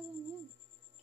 Ayon yun.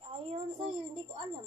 Ayon sa'yo, hindi ko alam.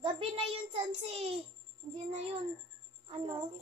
Gabi na yun, Sansi. Hindi na yun. Ano?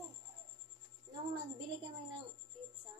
Nung nagbili kami ng pizza.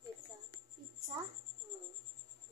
Pizza. Pizza?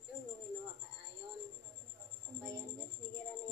Doon mo ginawa kay Ayon. Bayan desigira niya.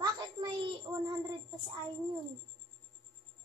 Bakit may 100 pa si Ayon yun?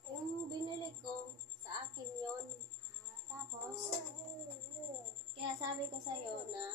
Yung binili ko, sa akin yun. Tapos? Kaya sabi ko sa'yo na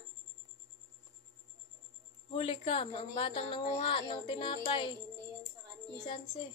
Huli ka, ang batang nanguha ng tinapay. Hindi yan sa kanya. Ni Sanse.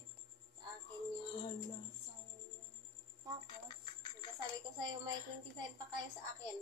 Sa akin yun. Tapos? Sabi ko sa'yo, may 25 pa kayo sa akin.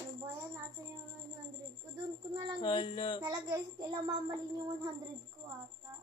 Ano ba yan natin yung 100 ko? Doon ko na lang Hala. nalagay kila mamalin yung 100 ko ata.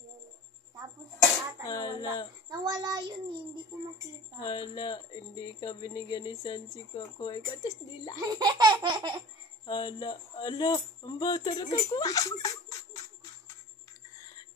Yun. Tapos ata nawala yun, hindi ko makita. Hala, hindi ka binigyan ni Sansi ko. Ako ay katas nila. Hala, ang bata na kakuha.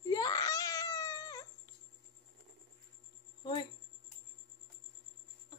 Yeah! Hoy.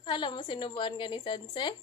Akala mo sinubuan ka ni Sanse?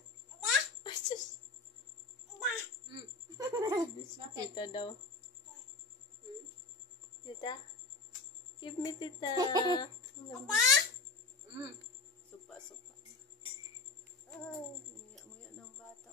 Ay, sus. Tita daw. Tita? Give me tita. Supa. Nguya ng bata.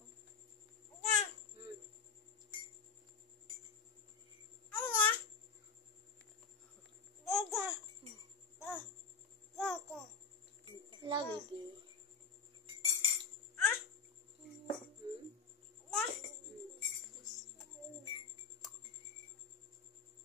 Love you.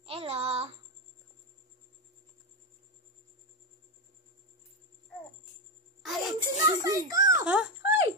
Hello. Ayun, sinapay ko! Ha? Hoy!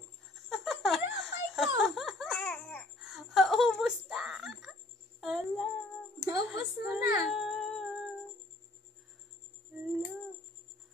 Ubus na! Ala! Naubos mo na. Ala!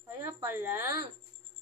Kaya pa lang.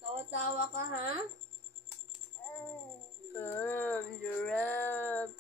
Tawa-tawa ka, ha? Sarap!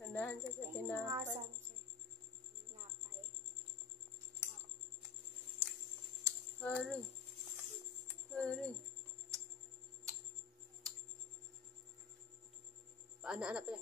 Ganahan ka sa tinapay. Hari. Paano anak pala?